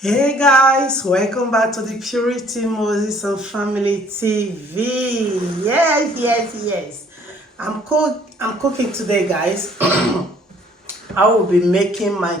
Hey guys, welcome back to the Purity Moses and Family TV. Yes. I'm cooking today, guys. I will be making my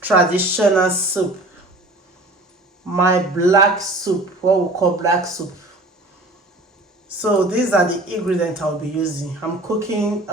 traditional soup, my black soup, what we call black soup. So these are the ingredients I'll be using. I'm cooking.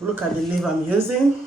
Look at the leaf I'm using.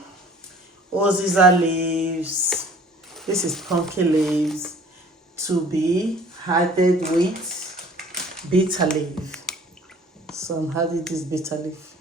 Oziza leaves. This is pumpkin leaves to be added with bitter leaf. So I'm adding this bitter leaf.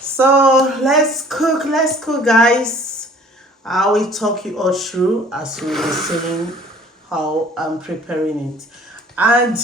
So let's cook, guys. I will talk you all through as we were saying how I'm preparing it. And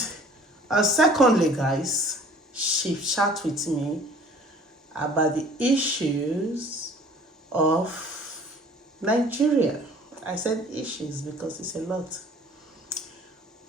secondly, guys, she chat with me about the issues of Nigeria. I said issues because it's a lot.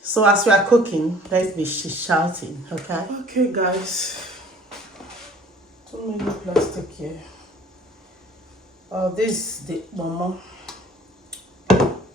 So as we are cooking, let's be shouting, okay? Okay, guys. Too many plastic here. This is the mama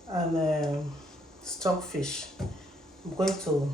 and stockfish. I'm going to.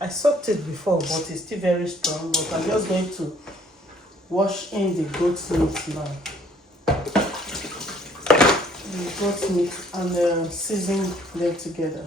I soaked it before, but it's still very strong. But I'm just going to wash in the goat's meat now. Goat meat and season them together.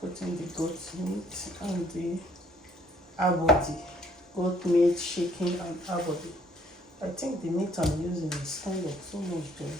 Put in the goat meat and the abodi. Goat meat, chicken, and abodi. I think the meat I'm using is kind of so much there.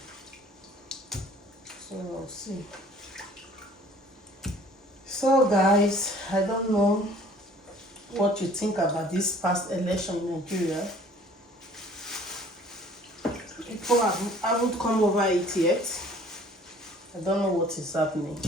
So I'll see. So guys, I don't know what you think about this past election in Nigeria. People haven't come over it yet. I don't know what is happening.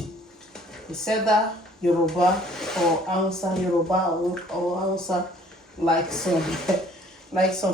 He said that Yoruba or Hausa, Yoruba or Hausa, like some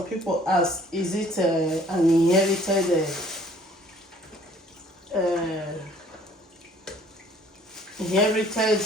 people ask, is it an inherited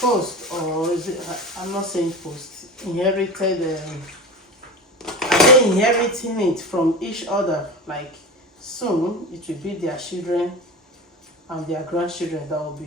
post, or is it? I'm not saying post. Inherited. Inheriting it from each other, like soon it will be their children and their grandchildren that will be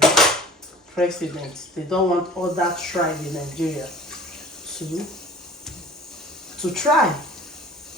president. They don't want all that tribe in Nigeria to try,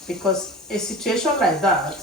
because a situation like that,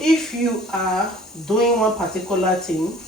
if you are doing one particular thing,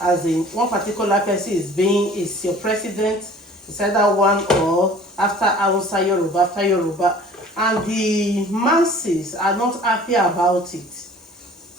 as in one particular person is your president, it's either one or after Hausa, Yoruba, after Yoruba, and the masses are not happy about it,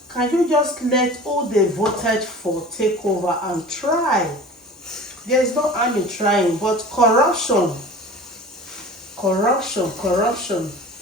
can you just let all they voted for take over and try? There is no harm in trying, but corruption.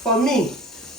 For me,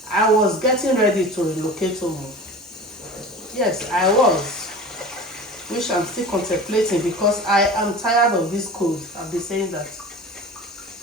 I was getting ready to relocate home. Yes, I was, which I'm still contemplating because I am tired of this code. I've been saying that.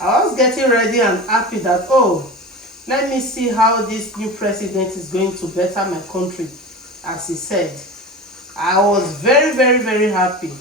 I was getting ready and happy that, oh, let me see how this new president is going to better my country, as he said. I was very happy.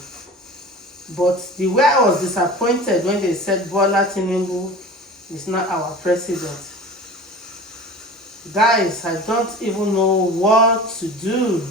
But the way I was disappointed when they said Bola Tinubu is not our president. Guys, I don't even know what to do.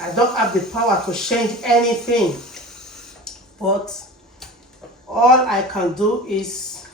I don't have the power to change anything. But all I can do is,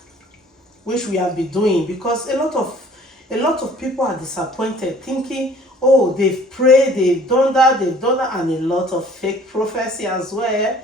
which we have been doing, because a lot of people are disappointed, thinking, oh, they've prayed, they've done that, and a lot of fake prophecy as well.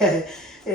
A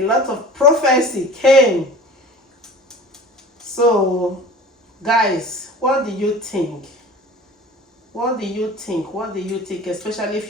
lot of prophecy came. So, guys, what do you think? What do you think? Especially if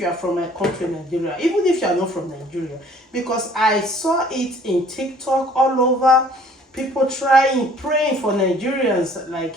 you are from my country, Nigeria, even if you are not from Nigeria, because I saw it in TikTok all over. People praying for Nigerians, like,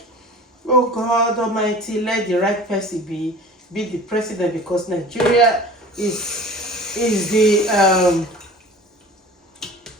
oh God Almighty, let the right person be the president, because Nigeria is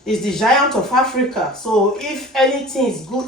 the giant of Africa. So if anything is good,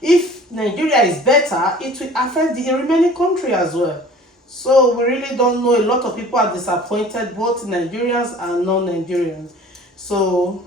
if Nigeria is better, it will affect the remaining country as well. So we really don't know. A lot of people are disappointed, both Nigerians and non-Nigerians. So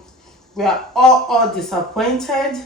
we are all disappointed,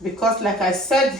because like I said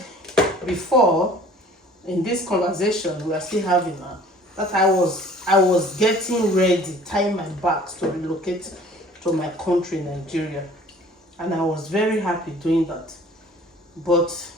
before, in this conversation we are still having now, that I was getting ready, tying my bags to relocate to my country, Nigeria, and I was very happy doing that. But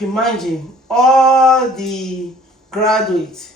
imagine all the graduates,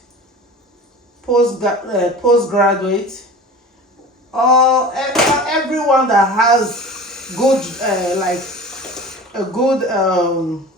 postgraduate, everyone that has good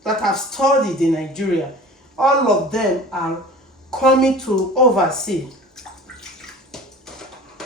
that have studied in Nigeria, all of them are coming to overseas.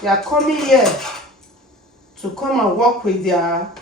They are coming here to come and work with their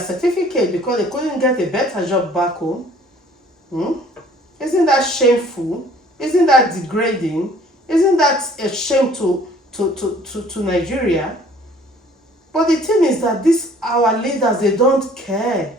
certificate because they couldn't get a better job back home. Isn't that shameful? Isn't that degrading? Isn't that a shame to Nigeria? But the thing is that our leaders, they don't care.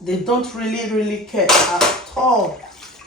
They don't really care at all.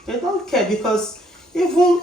They don't care, because even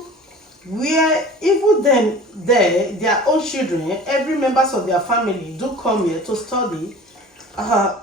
them there, their own children, every members of their family do come here to study.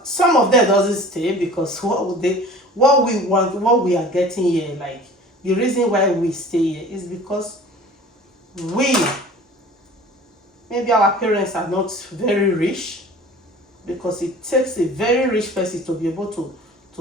Some of them doesn't stay because what we are getting here, like the reason why we stay here is because maybe our parents are not very rich, because it takes a very rich person to be able to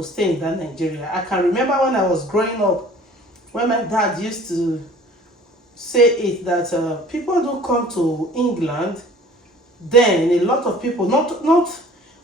stay in that Nigeria. I can remember when I was growing up, when my dad used to say it, that people do come to England, then a lot of people, not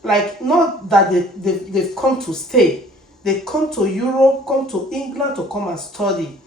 that they've come to stay, they come to Europe, come to England to come and study,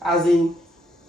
as in,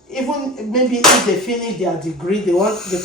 even maybe if they finish their degree, they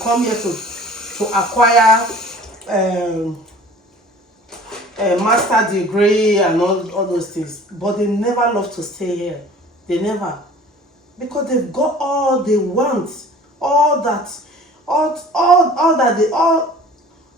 come here to acquire a master degree and all those things. But they never love to stay here. They never, because they've got all they want,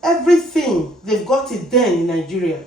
everything. They've got it then in Nigeria.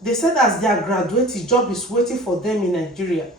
They said as they are graduating, job is waiting for them in Nigeria.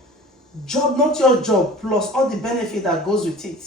Job, not your job, plus all the benefit that goes with it.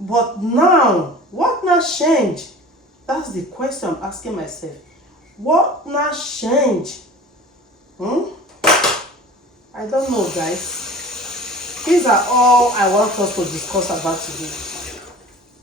But now, what now change? That's the question I'm asking myself. What now change? I don't know, guys. These are all I want us to discuss about today.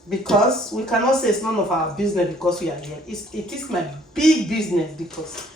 Because we cannot say it's none of our business because we are here. It is my big business, because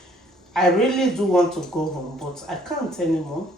I really do want to go home, but I can't anymore.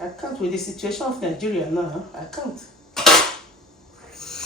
I can't with the situation of Nigeria now. I can't.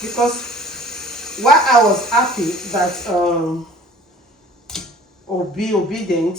Because while I was happy that obedient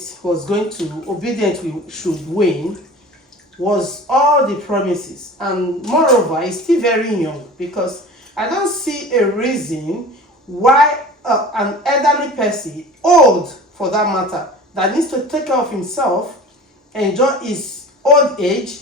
should win, was all the promises. And moreover, he's still very young, because I don't see a reason why an elderly person, old for that matter, that needs to take care of himself, enjoy his old age,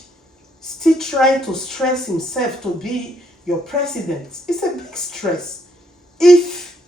still trying to stress himself to be your president. It's a big stress. If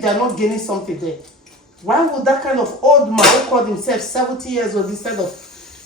they're not gaining something there, why would that kind of old man who called himself 70 years old instead of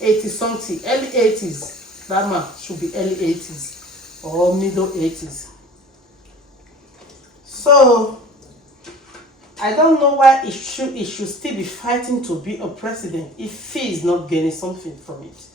80 something, early 80s, that man should be early 80s or middle 80s. So I don't know why he should still be fighting to be a president if he is not gaining something from it.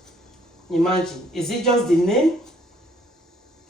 Imagine, is it just the name?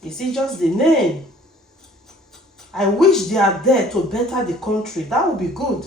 Is it just the name? I wish they are there to better the country. That would be good.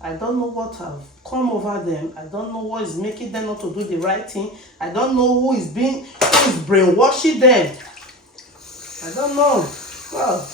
I don't know what have come over them. I don't know what is making them not to do the right thing. I don't know who is brainwashing them. I don't know. Well,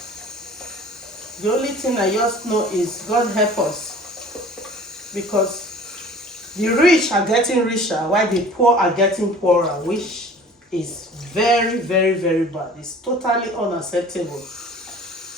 the only thing I just know is God help us. Because the rich are getting richer while the poor are getting poorer, which is very, very, very bad. It's totally unacceptable.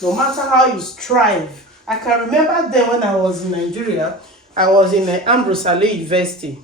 No matter how you strive. I can remember then when I was in Nigeria, I was in Ambrose Ali University.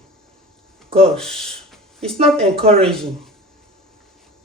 Gosh, it's not encouraging.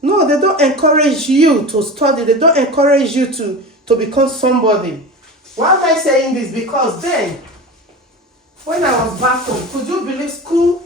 No, they don't encourage you to study. They don't encourage you to become somebody. Why am I saying this? Because then, when I was back home, could you believe school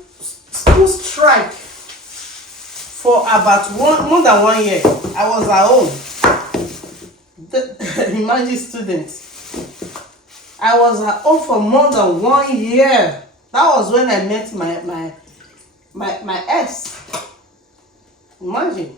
strike for about more than 1 year? I was at home. Imagine students. I was at home for more than 1 year. That was when I met my ex. Imagine.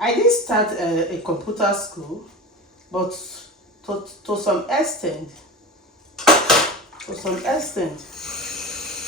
I didn't start a computer school, but to some extent,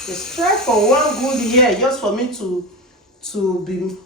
they strive for 1 good year just for me to be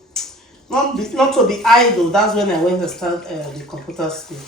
not to be idle. That's when I went to start the computer school.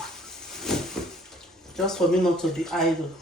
Just for me not to be idle.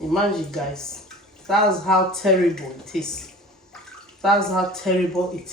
Imagine, guys. That's how terrible it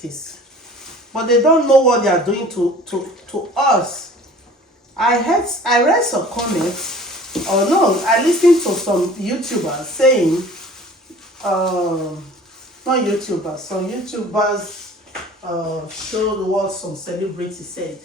is. But they don't know what they are doing to us. I read some comments, or no, I listened to some YouTubers saying, not YouTubers, some YouTubers showed what some celebrities said.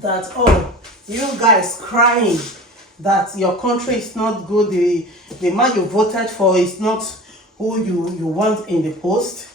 That, oh, you guys crying that your country is not good, the man you voted for is not who you want in the post.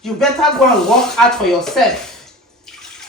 You better go and work hard for yourself.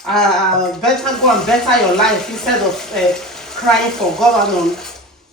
Better go and better your life instead of crying for government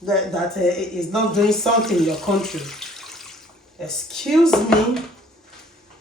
that is not doing something in your country. Excuse me.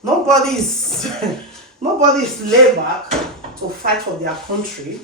Nobody is laid back to fight for their country.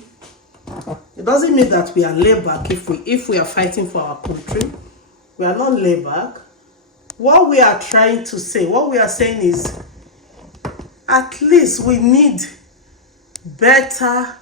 It doesn't mean that we are laid back if we are fighting for our country. We are not laid back. What we are trying to say, what we are saying is, at least we need better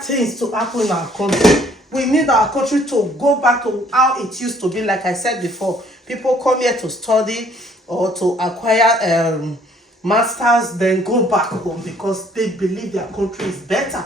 things to happen in our country. We need our country to go back to how it used to be. Like I said before, people come here to study or to acquire masters, then go back home because they believe their country is better.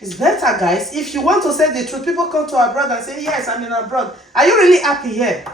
It's better, guys. If you want to say the truth, people come to abroad and say, yes, I'm in abroad. Are you really happy here?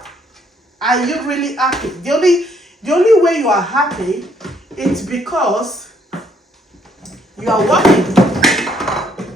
Are you really happy? The only way you are happy is because you are working.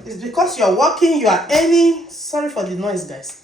It's because you are working, you are earning. Sorry for the noise, guys.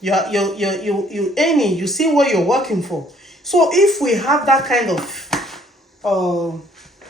You earning, you see what you're working for. So if we have that kind of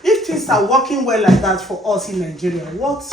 if things are working well like that for us in Nigeria, what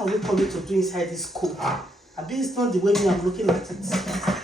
are we coming to do inside this code? I mean, it's not the way me I'm looking at it.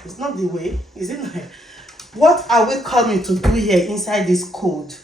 It's not the way, is it? What are we coming to do here inside this cold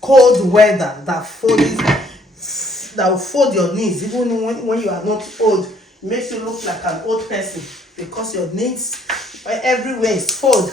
weather that will fold your knees even when you are not old? It makes you look like an old person because your knees everywhere is fold.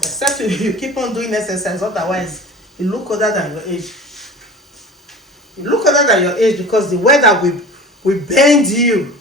Except if you keep on doing exercise, otherwise you look older than your age. You look older than your age because the weather will bend you.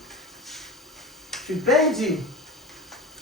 It will bend you.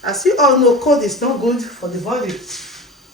As you all know, cold is not good for the body.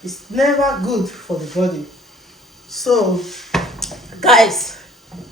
It's never good for the body. So, guys,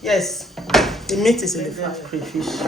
yes, the meat is in the fat crayfish.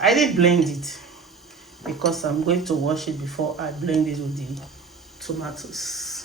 I did blend it because I'm going to wash it before I blend it with the tomatoes.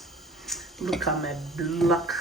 Look at my black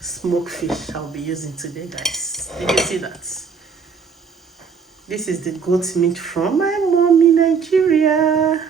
smoked fish I'll be using today, guys. Did you see that? This is the goat meat from my mom in Nigeria.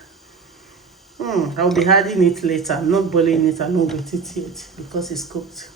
I'll be adding it later. I'm not boiling it. I'm not with it yet because it's cooked.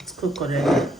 It's cooked already.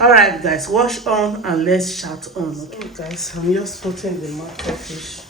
Alright, guys, wash on and let's chat on. Okay, guys, I'm just putting the mackerel fish.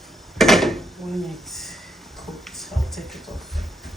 When it's cooked, I'll take it off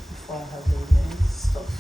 before I have the remaining stuff.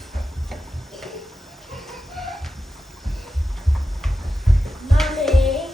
Mommy,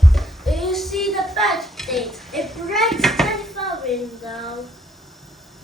do you see the bird thing? It breaks the telephone window.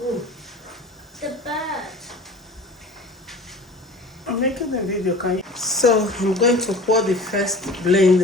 Ooh. The bird. I'm making a video, can you? So I'm going to pour the first blend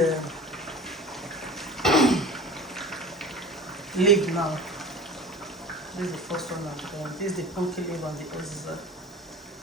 leaf now. This is the first one I'm doing. This is the pumpkin leaf and the oziza.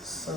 So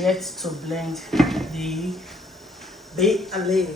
let's to blend the leaf.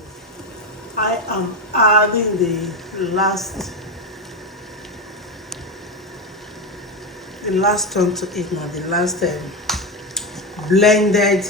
I am adding the last one to it now. The last blended.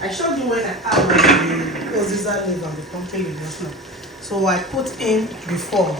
I showed you when I added the oziza leaf and the pumpkin leaf just now. So I put in before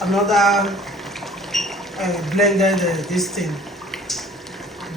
another blended this thing,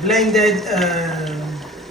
blended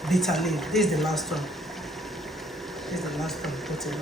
bitter leaf. This is the last one. This is the last one putting.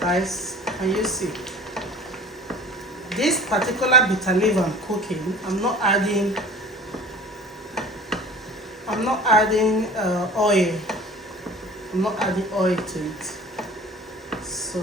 Guys, can you see? This particular bitter leaf I'm cooking, I'm not adding oil. I'm not adding oil to it. So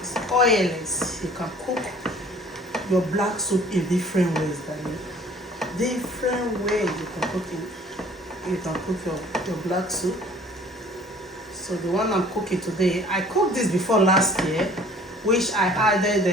it's oilless. You can cook your black soup in different ways, darling. Different ways you can cook it. You can cook your black soup. So the one I'm cooking today, I cooked this before last year, which I added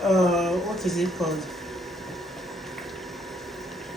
what is it called?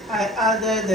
I added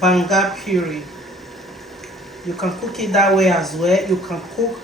banga puree. You can cook it that way as well. You can cook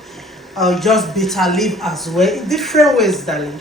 just bitter leaf as well, in different ways, darling.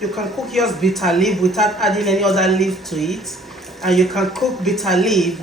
You can cook just bitter leaf without adding any other leaf to it, and you can cook bitter leaf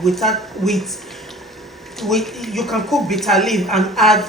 you can cook bitter leaf and add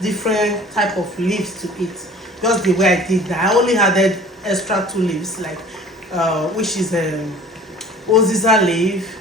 different type of leaves to it, just the way I did that. I only added extra 2 leaves, like which is oziza leaf,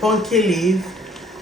pumpkin leaf,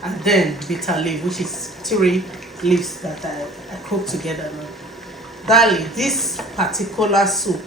and then bitter leaf, which is 3 leaves that I cooked together now. Darling, this particular soup,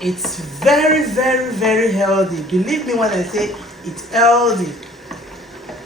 it's very, very, very healthy. Believe me when I say it's healthy.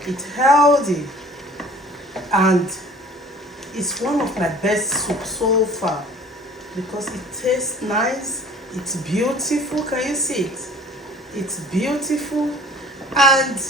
It's healthy, and it's one of my best soups so far because it tastes nice. It's beautiful. Can you see it? It's beautiful, and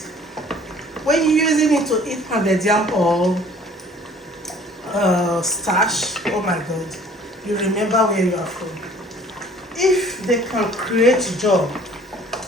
when you're using it to eat pounded yam or starch, oh my God, you remember where you are from. If they can create job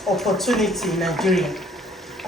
opportunity in Nigeria,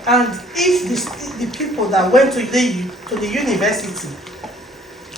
and if the people that went to the university,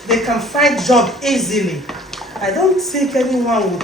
they can find job easily, I don't think anyone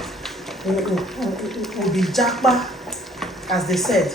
will be jackpot, as they said.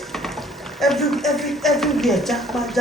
Everywhere jackpot.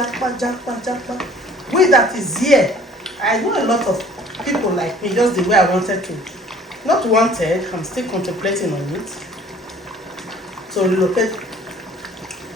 We that is here, I know a lot of people like me, just the way I wanted to. Not wanted, I'm still contemplating on it. To relocate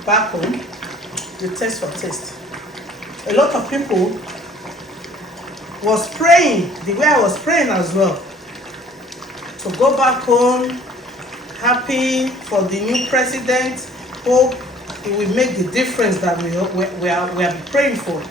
back home. The taste for taste. A lot of people was praying the way I was praying as well, to go back home, happy for the new president. Hope it will make the difference that we are praying for.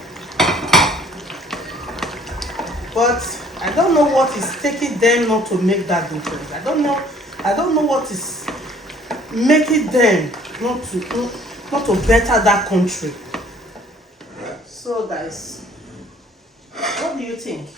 But I don't know what is taking them not to make that difference. I don't know what is making them not to better that country. So guys, what do you think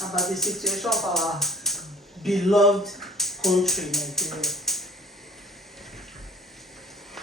about the situation of our beloved country, Nigeria?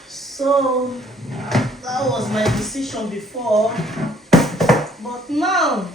So that was my decision before, but now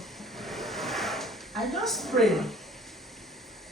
I just pray.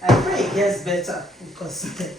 I pray it gets better, because it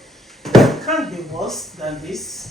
can't be worse than this.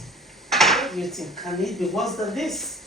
What do you think? Can it be worse than this?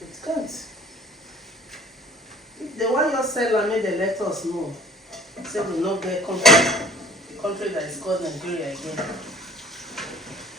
It can't. If they want your seller, may they let us know. Say we know their country, the country that is called Nigeria again.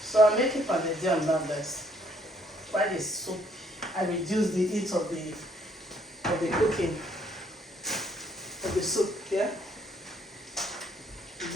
So I make it pounded yam now, guys. Why the soup? I reduce the heat of the cooking of the soup. Yeah.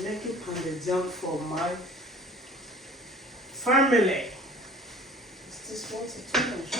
Make it pounded yam for my family. Is this one too much?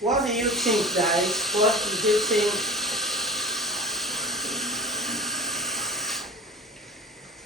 What do you think, guys? What do you think?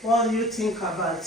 What do you think about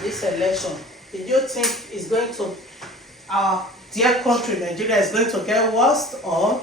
this election? Did you think it's going to, our dear country, Nigeria, is going to get worse or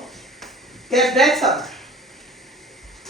get better?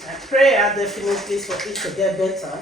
I pray definitely is for it to get better.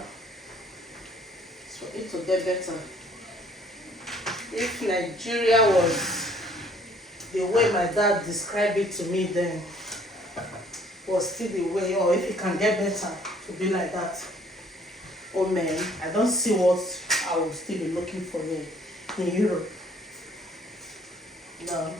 It's for it to get better. If Nigeria was the way my dad described it to me then, was still the way, or if it can get better to be like that, oh man, I don't see what I will still be looking for in Europe. No.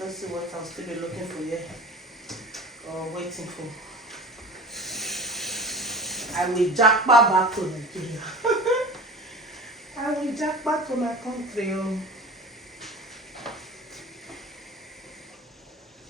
Let's see what I'll still be looking for here or waiting for. I will jackpot back to Nigeria. I will jackpot to my country.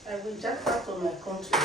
I will jackpot to my country.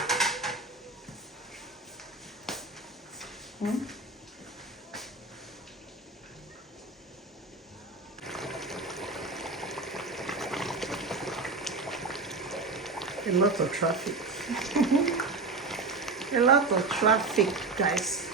A lot of traffic. A lot of traffic, guys.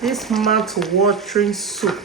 This mouth-watering soup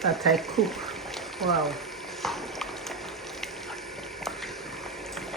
that I cook. Wow.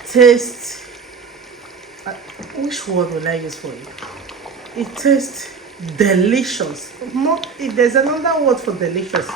Taste. Which word will I use for it? It tastes delicious. If there's another word for delicious,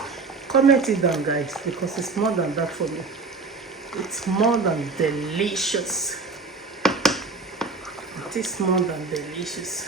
comment it down, guys, because it's more than that for me. It's more than delicious. It is more than delicious.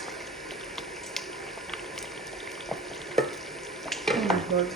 Oh my God.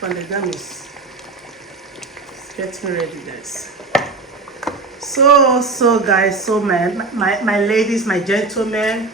Pandegam is getting ready, guys. So guys, so my ladies, my gentlemen,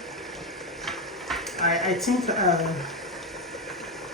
I think I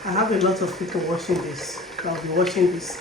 have a lot of people watching this. I'll be watching this.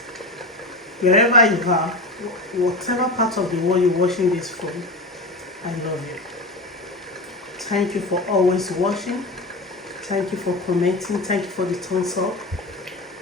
Wherever you are, whatever part of the world you're watching this from, I love you. Thank you for always watching. Thank you for commenting. Thank you for the thumbs up.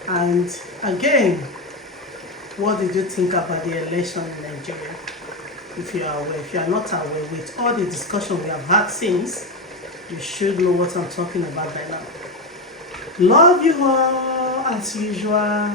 And again, what did you think about the election in Nigeria? If you are aware, if you are not aware, with all the discussion we have had since, you should know what I'm talking about by now. Love you all as usual.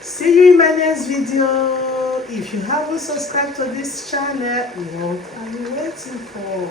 See you in my next video. If you haven't subscribed to this channel, what are you waiting for?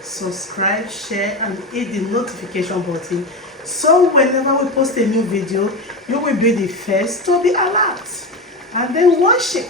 Subscribe, share, and hit the notification button, so whenever we post a new video, you will be the first to be alert. And then watch it.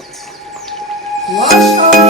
Watch all